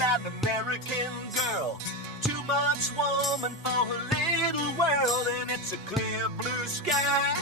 about an American girl. Too much woman for her little world, and it's a clear blue sky,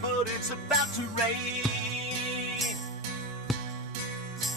but it's about to rain.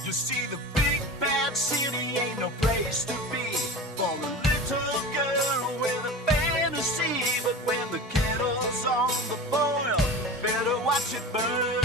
You see, the big bad city ain't no place to be for a little girl with a fantasy. But when the kettle's on the boil, better watch it burn.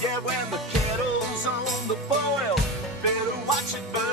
Yeah, when the kettle's on the boil, better watch it burn.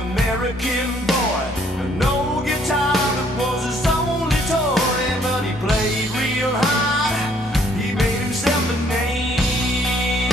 American boy, no guitar, that was his only toy, but he played real hard, he made himself a name.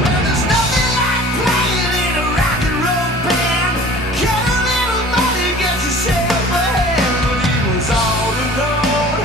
Well, there's nothing like playing in a rock and roll band. Get a little money, get yourself ahead. But he was all alone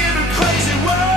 in a crazy world.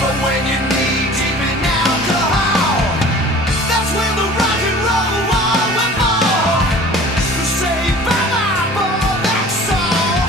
But when you need deep in alcohol, that's when the rock and roll war went for. Saved by my boy, that's all.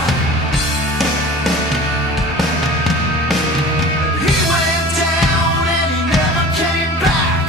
He went down and he never came back.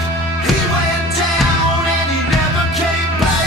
He went down and he never came back.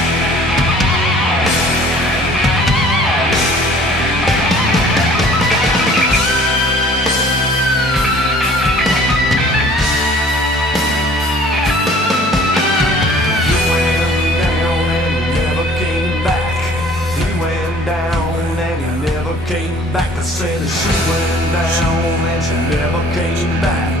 Came back. I said she went down and she never came back.